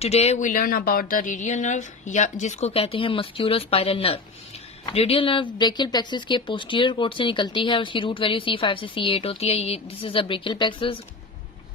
Today we learn about the radial nerve या जिसको कहते हैं musculospiral nerve. Radial nerve brachial plexus के पोस्टीरियर कोर्ड से निकलती है। उसकी रूट वैल्यू C5 से C8 होती है। ये this is a brachial plexus,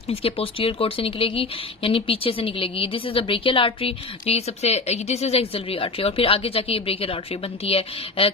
इसके पोस्टीरियर कोर्ड से निकलेगी यानी पीछे से निकलेगी। This is a brachial artery, ये सबसे दिस इज एक्सिलरी आर्टरी और फिर आगे जाके ये ब्रेकियल आर्टरी बनती है।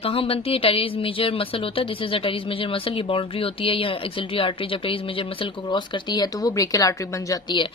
कहाँ बनती है? टेरेस मेजर मसल होता है। This is a teres major muscle, ये बाउंड्री होती है। यह एक्सिलरी आर्टरी जब टेरेस मेजर मसल को क्रॉस करती है तो वो ब्रेकियल आर्टरी बन जाती है।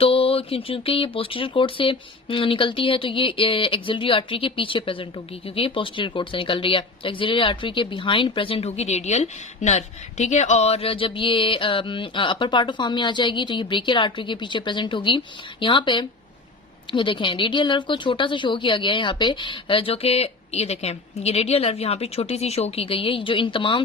तो क्योंकि ये पोस्टीरियर कोर्ड से निकलती है तो ये एक्सिलरी आर्टरी के पीछे प्रेजेंट होगी, क्योंकि ये पोस्टीरियर कोर्ड से निकल रही है। तो एक्सिलरी आर्टरी के बिहाइंड प्रेजेंट होगी रेडियल नर्व, ठीक है। और जब ये अपर पार्ट ऑफ आर्म में आ जाएगी तो ये ब्रेकियल आर्टरी के पीछे प्रेजेंट होगी। यहाँ पे ये देखें रेडियल नर्व को छोटा सा शो किया गया है यहाँ पे, जो कि ये देखें ये रेडियल नर्व यहाँ पे छोटी सी शो की गई है जो इन तमाम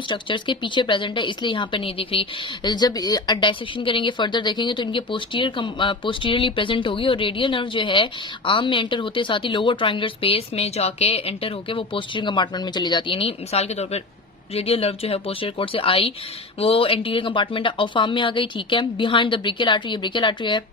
स्ट्रक्चर्स के पीछे प्रेजेंट है, इसलिए यहाँ पे नहीं दिख रही। जब डायसेक्शन करेंगे फर्दर देखेंगे तो इनके पोस्टीरियरली प्रेजेंट होगी। और रेडियल नर्व जो है आर्म में एंटर होते साथ ही लोअर ट्रायंगुलर स्पेस में जाके एंटर होके वो पोस्टीरियर कंपार्टमेंट में चली जाती है। यानी मिसाल के तौर पर रेडियल नर्व जो है पोस्टीरियर कोर्ड से आई, वो एंटीरियर कंपार्टमेंट ऑफ आर्म में आ गई, ठीक है। बिहाइंड द ब्रेकियल आर्टरी, ये ब्रेकियल आर्टरी है,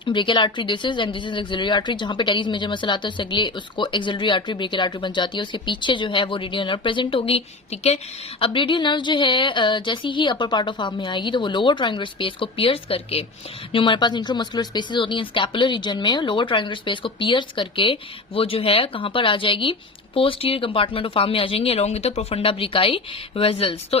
brachial artery this is and this is axillary artery. जहां पे टेरेस मेजर मसल आता है उससे अगले उसको एक्सिलरी आर्टरी ब्रेकियल आर्टरी बन जाती है। उसके पीछे जो है वो रेडियल नर्व प्रेजेंट होगी, ठीक है। अब रेडियल नर्व जो है जैसी ही अपर पार्ट ऑफ आर्म में आएगी तो वो लोअर ट्रायंगुलर स्पेस को पियर्स करके, जो हमारे पास इंट्रोमस्कुलर स्पेसेस होती हैं स्कैपुलर रीजन में, लोअर ट्रायंगुलर स्पेस को पियर्स करके वो जो है कहां पर आ जाएगी? पोस्टीरियर कंपार्टमेंट ऑफ आर्म में आ जाएंगे along with the profunda brachii vessels. तो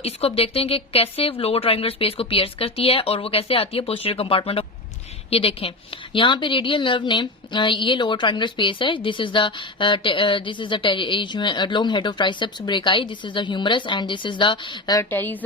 इसको अब देखते हैं कि कैसे लोअर ट्रायंगुलर स्पेस को पियर्स करती है और वो कैसे आती है पोस्टीरियर कंपार्टमेंट ऑफ। ये देखें यहाँ पे रेडियल नर्व ने ये लोअर ट्रायंगुलर स्पेस है। This is the long head of triceps brachii, this is the humerus and this is the teres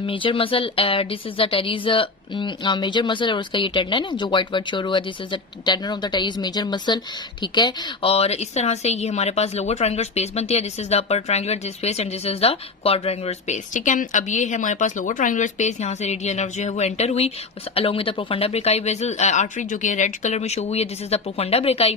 major muscle, this is the teres major muscle और उसका ये टेंडन है जो white word शोर हुआ है, this is the tendon of the teres major muscle, ठीक है। और इस तरह से ये हमारे पास लोअर ट्रायंगुलर स्पेस बनती है। This is the upper triangular space and this is the quadrangular space, ठीक है। अब ये है हमारे पास लोअर ट्रायंगुलर स्पेस, यहाँ से रेडियल नर्व जो है वो एंटर हुई along with the profunda brachii vessel artery जो कि रेड कलर में शो हुई है। This is the profunda brachii,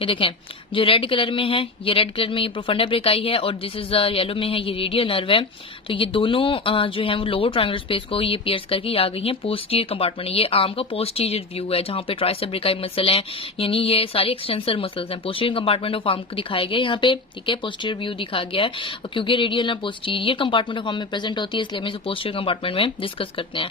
ये देखें जो रेड कलर में है, ये रेड कलर में ये प्रोफंडा ब्रेकाई है और दिस इज द येलो में है ये रेडियल नर्व है। तो ये दोनों जो है वो लोअर ट्रायंगुलर स्पेस को ये पियर्स करके आ गई है पोस्टीरियर कंपार्टमेंट। ये आर्म का पोस्टीरियर व्यू है जहां पे ट्राइसेप ब्रेकाई मसल है, यानी ये सारी एक्सटेंसर मसल्स हैं। पोस्टीरियर कंपार्टमेंट ऑफ आर्म को दिखाया गया यहाँ पे, ठीक है, पोस्टीरियर व्यू दिखाया गया है। और क्योंकि radial nerve posterior compartment of arm में प्रेजेंट होती है इसलिए हम इसे पोस्टीरियर कंपार्टमेंट में डिस्कस करते हैं,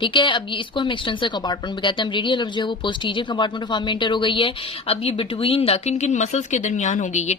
ठीक है। अब इसको हम एक्सटेंसर कंपार्टमेंट में कहते हैं। रेडियल नर्व जो है वो पोस्टीरियर कंपार्टमेंट ऑफ आर्म में एंटर हो गई है। अब ये बिटवीन द किन किन मसल्स के दरमियान होगी, ये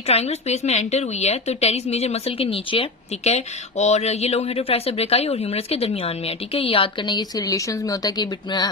ट्रायंगुलर स्पेस में एंटर हुई है तो टेरिस मेजर मसल के नीचे है, ठीक है। और ये long head of tricep brachii और ह्यूमरस के दरमियान में है, ठीक है। ये याद करने के इसके रिलेशंस में होता है कि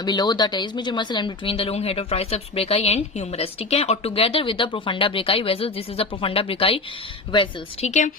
below the teres major muscle and between the long head of triceps brachii and humerus, ठीक है। और together with the profunda brachii vessels, this is the profunda brachii vessels, ठीक है।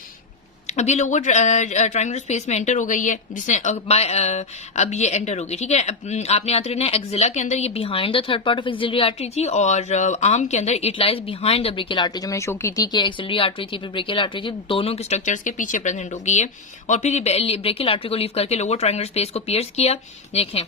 अब ये लोअर ट्रायंगुलर स्पेस में एंटर हो गई है जिससे अब ये एंटर होगी, ठीक है। आपने याद रखना है एक्सिला के अंदर ये behind the third part of axillary artery थी और आर्म के अंदर it lies behind the brachial artery, जो मैंने शो की थी कि एक्सिलरी आर्टरी थी फिर ब्रेकियल आर्टरी थी, दोनों के स्ट्रक्चर्स के पीछे प्रेजेंट होगी है। और फिर ब्रेकियल आर्टरी को लीव करके लोअर ट्रायंगुलर स्पेस को पियर्स किया। देखें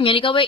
ये लिखा हुआ है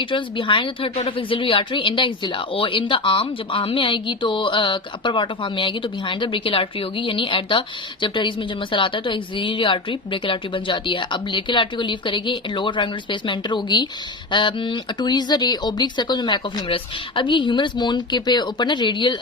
it runs behind the third part of axillary artery in the axilla और इन द आर्म। जब आर्म में आएगी तो अपर पार्ट ऑफ आर्म में आएगी तो बिहाइंड द ब्रेकियल आर्टरी होगी, यानी एट द जब टेरिस मेजर मसल आता है तो एक्सिलरी आर्टरी ब्रेकियल आर्टरी बन जाती है। अब ब्रेकियल आर्टरी को लीव करेगी, लोअर ट्रायंगुलर स्पेस में एंटर होगी to reach the oblique sulcus back of humerus. अब ये ह्यूमरस बोन के पे ऊपर ना रेडियल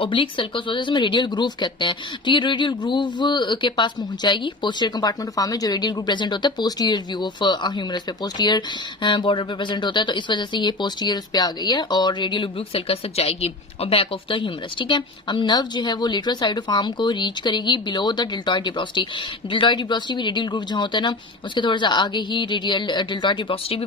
ओब्लिक सर्कस होता है जिसमें रेडियल ग्रूव कहते हैं। तो ये रेडियल ग्रूव के पास पहुंच जाएगी पोस्टीरियर कंपार्टमेंट ऑफ आर्म में। जो रेडियल ग्रूव प्रेजेंट होता है पोस्टीरियर व्यू ऑफ ह्यूमरस पे, पोस्टीरियर बॉर्डर पे प्रेजेंट होता है, तो इस वजह से ये पोस्टीरियर उस पे आ गई है और रेडियल ओब्लिक सर्कस तक जाएगी और बैक ऑफ द ह्यूमरस, ठीक है। अब नर्व जो है वो लेटरल साइड ऑफ आर्म को रीच करेगी बिलो द डेल्टॉइड डिप्रोसिटी। डेल्टॉइड डिप्रोसिटी भी रेडियल ग्रूव जहां होता है ना उसके थोड़ा सा आगे ही रेडियल डेल्टॉइड डिप्रोसिटी भी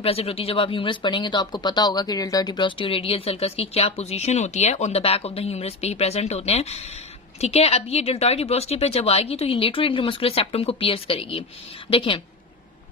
प्रेजेंट होती है। जब आप ह्यूमरस पढ़ेंगे तो आपको पता होगा कि डेल्टॉइड डिप्रोसिटी और रेडियल सर्कस की क्या पोजीशन होती है, on the back of the humerus पे ही प्रेजेंट होते हैं, ठीक है। अब ये डेल्टॉइड डिप्रोसिटी पे जब आएगी तो ये लेटरल इंटरमस्कुलर सेप्टम को पियर्स करेगी। देखें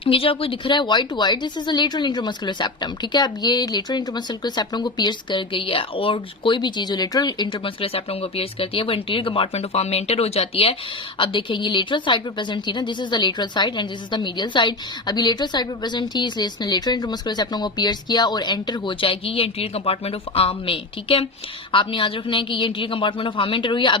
ये जो आपको दिख रहा है white white, this is a lateral intermuscular septum, ठीक है। अब ये लेटरल इंटरमस्कुलर सेप्टम को पियर्स कर गई है और कोई भी चीज जो लेटरल इंटरमस्कुलर सेप्टम को पियर्स करती है वो इंटीरियर कंपार्टमेंट ऑफ आर्म में एंटर हो जाती है। अब देखेंगे लेटरल साइड पर प्रेजेंट थी ना, this is the lateral side and this is the medial side. अब ये लेटरल साइड पर प्रेजेंट थी इसलिए इसने लेटरल इंटरमस्कुलर सेप्टम को पियर्स किया और एंटर हो जाएगी ये इंटीरियर कंपार्टमेंट ऑफ आर्म में, ठीक है। आपने याद रखना है कि ये इंटीरियर कंपार्टमेंट ऑफ आर्म में एंटर हुई है। आप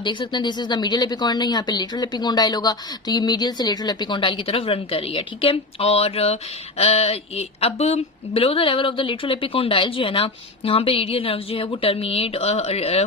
देख सकते हैं this is the medial epicondyle, यहाँ पे लेटरल एपिकॉन्डाइल होगा तो ये मीडियल से लेटरल एपिकॉन्डाइल की तरफ रन कर रही है, ठीक है। और अब below the level of the lateral epicondyle जो है ना, यहाँ पे रेडियल नर्व जो है वो टर्मिनेट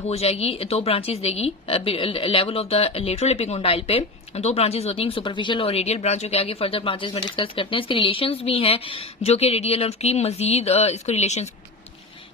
हो जाएगी, 2 ब्रांचेस देगी level of the lateral epicondyle पे। 2 ब्रांचेस होती हैं, सुपरफिशियल और रेडियल ब्रांच, जो के आगे फर्दर ब्रांचेस में डिस्कस करते हैं। इसके रिलेशंस भी हैं जो कि रेडियल नर्व की मजीद इसके रिलेशंस।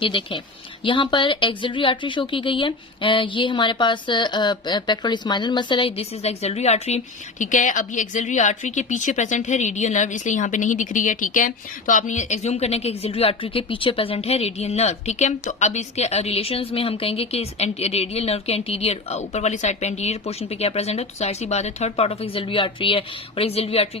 ये देखें यहाँ पर एक्सिलरी आर्टरी शो की गई है। ये हमारे पास पेक्टोरल स्पाइनल मसल है, this is the axillary artery. ठीक है, अब ये एक्सिलरी आर्टरी के पीछे प्रेजेंट है रेडियल नर्व, इसलिए यहाँ पे नहीं दिख रही है। ठीक है, तो आपने एज्यूम करना है कि एक्सिलरी आर्टरी के पीछे प्रेजेंट है रेडियल नर्व। ठीक है, तो अब इसके रिलेशंस में हम कहेंगे कि रेडियल नर्व के एंटीरियर ऊपर वाली साइड पे एंटीरियर पोर्शन पे क्या प्रेजेंट है, तो जाहिर सी बात है third part of axillary artery है, और एक्सिलरी आर्टरी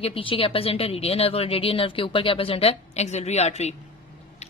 के पीछे क्या प्रेजेंट है, रेडियल नर्व, और रेडियल नर्व के ऊपर क्या प्रेजेंट है, एक्सिलरी आर्टरी।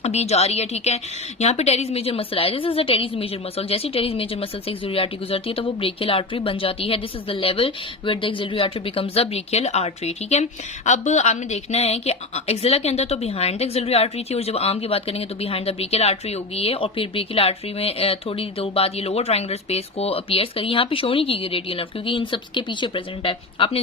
अब ये जा रही है। ठीक है, यहाँ पे टेरीज मेजर मसल है, this is the teres major muscle. जैसे टेरीज मेजर मसल से एक्सिलरी आर्टरी गुजरती है तो वो ब्रेकियल आर्टरी बन जाती है। This is the level where the axillary artery becomes the brachial artery. ठीक है, अब आपने देखना है कि एक्सिला के अंदर तो बिहाइंड द एक्सिलरी आर्टरी थी, और जब आर्म की बात करेंगे तो बिहाइंड द ब्रेकियल आर्टरी होगी है, और फिर ब्रेकियल आर्टरी में थोड़ी देर बाद ये लोअर ट्रायंगुलर स्पेस को अपीयर्स करी। यहाँ पे शो नहीं की गई रेडियल नर्व क्योंकि इन सब के पीछे प्रेजेंट है। आपने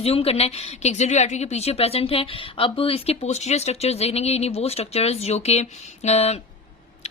ज्यूम करना है कि एक्सिलरी आर्टरी के पीछे प्रेजेंट है। अब इसके पोस्टीरियर स्ट्रक्चर्स देखेंगे, यानी वो स्ट्रक्चर्स जो कि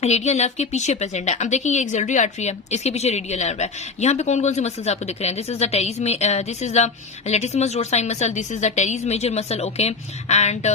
रेडियल नर्व के पीछे प्रेजेंट है। अब देखेंगे एक्सिलरी आर्टरी है, इसके पीछे रेडियल नर्व है। यहाँ पे कौन कौन से मसल्स आपको दिख रहे हैं, दिस इज द टेरीज में, this is the latissimus dorsi muscle, this is the teres major muscle. Okay, and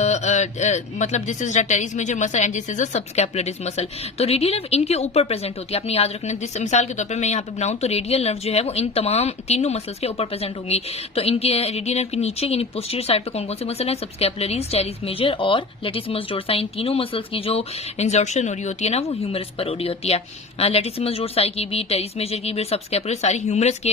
मतलब this is the teres major muscle and this is the subscapularis muscle. तो radial nerve इनके ऊपर present होती है, आपने याद रखना है। मिसाल के तौर पर मैं यहाँ पे बनाऊं तो रेडियल नर्व जो है वो इन तमाम तीनों मसल्स के ऊपर प्रेजेंट होंगी। तो इनके रेडियल नर्व के नीचे यानी पोस्टीरियर साइड पे कौन कौन से मसल है, सबस्कैपुलरिस, टेरीज मेजर और लेटिसिमस डोर्साई। इन तीनों मसल्स की जो इंसर्शन हो रही होती है ना, वो ह्यूमरस पर हो रही होती है। लेटिसिमस डोर्साई की भी, टेरीज मेजर की भी, सबस्कैपुलर सारी ह्यूमरस के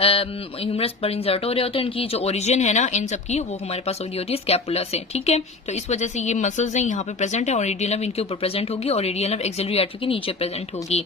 ह्यूमरस पर इंसर्ट हो रहे होते हैं। इनकी जो ओरिजिन है ना इन सब की, वो हमारे पास हो रही होती है स्कैपुला से। ठीक है, तो इस वजह से ये मसल्स हैं यहाँ पे प्रेजेंट है, और रेडियल नर्व इनके ऊपर प्रेजेंट होगी, और रेडियल नर्व एक्सिलरी आर्टरी के नीचे प्रेजेंट होगी।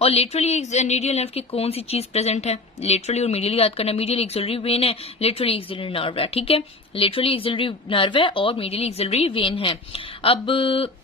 और लेटरली रेडियल नर्व की कौन सी चीज प्रेजेंट है, लेटरली और मीडियली याद करना। मीडियली एक्सिलरी वेन है, लेटरली एक्सिलरी नर्व है। ठीक है, लेटरली एक्सिलरी नर्व है और मीडियली एक्सिलरी वेन है। अब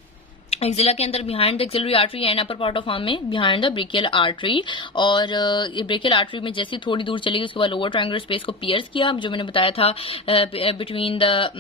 एक्सिला के अंदर behind the axillary artery and upper part of arm में बिहाइंड द ब्रेकियल आर्टरी, और ये ब्रेकियल आर्टरी में जैसे थोड़ी दूर चलेगी उसके बाद लोअर ट्रायंगुलर स्पेस को पियर्स किया, जो मैंने बताया था between the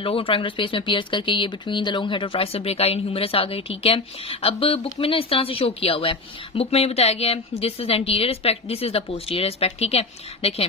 lower triangular space में पियर्स करके ये between the long head of tricep brachii and humerus आ गई। ठीक है, अब बुक में ना इस तरह से शो किया हुआ है, बुक में ये बताया गया है this is anterior aspect, this is the posterior aspect. ठीक है, देखें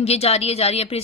ये जा रही है, फिर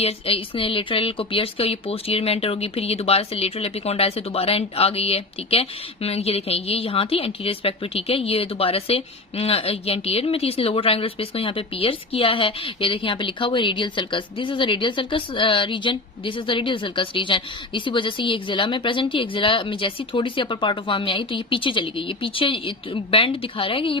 इसने लेटरल को पियर्स किया, ये पोस्टीरियर में एंटर होगी, फिर ये दोबारा से लेटरल एपिकोंडाइल से दोबारा आ गई है। ठीक है, ये देखें ये यहाँ थी एंटीरियर एस्पेक्ट पे। ठीक है, ये दोबारा से ये एंटीरियर में थी, इसने लोअर ट्रायंगुलर स्पेस को यहाँ पे पियर्स किया है। ये देखें यहाँ पे लिखा हुआ है radial sulcus, this is the radial sulcus region, this is the radial sulcus region. इसी वजह से ये एक्सिला में प्रेजेंट थी। एक्सिला में जैसी थोड़ी सी अपर पार्ट ऑफ आर्म में आई तो ये पीछे चली गई, ये पीछे बैंड दिखा रहा है कि ये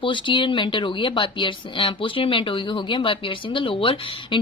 पोस्टीरियर में एंटर हो गई है बाय पियर्स, पोस्टीरियर में एंटर हो गया by piercing the lower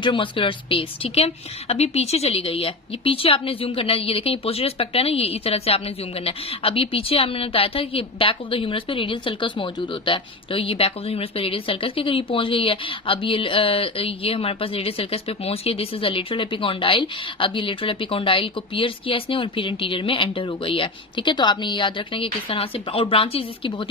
intermuscular space. ठीक है, अब ये पीछे चली गई है, ये पीछे आपने जूम करना है। ये देखें ये पोस्टीरियर एस्पेक्ट है ना, ये इस तरह से आपने जूम करना है। अब ये पीछे आपने बताया था कि बैक ऑफ द ह्यूमरस पे रेडियल सल्कस मौजूद होता है, तो ये बैक ऑफ द ह्यूमरस पे रेडियल सल्कस के करीब पहुंच गई है। अब ये हमारे पास रेडियल सल्कस पे पहुंच गई, this is the lateral epicondyle. अब ये लेटरल एपिकोंडाइल को पियर्स किया इसने और फिर इंटीरियर में एंटर हो गई है। ठीक है, तो आपने ये याद रखना है कि किस तरह से, और ब्रांचेस इसकी बहुत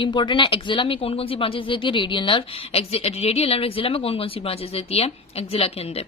इंपॉर्टेंट है। एक्सिला में कौन कौन सी ब्रांचेस देती है, रेडियल नर्व एक्सिला में कौन कौन सी ब्रांचेस देती है, एक्सिला के अंदर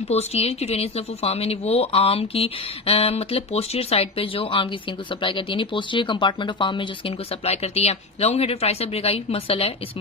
posterior cutaneous nerve of arm, यानी वो आर्म की मतलब पोस्टीरियर साइड पे जो आर्म की स्किन को सप्लाई करती है, यानी पोस्टीरियर कंपार्टमेंट ऑफ आर्म में जो स्किन को सप्लाई करती है। Long headed tricep brachii muscle है, इस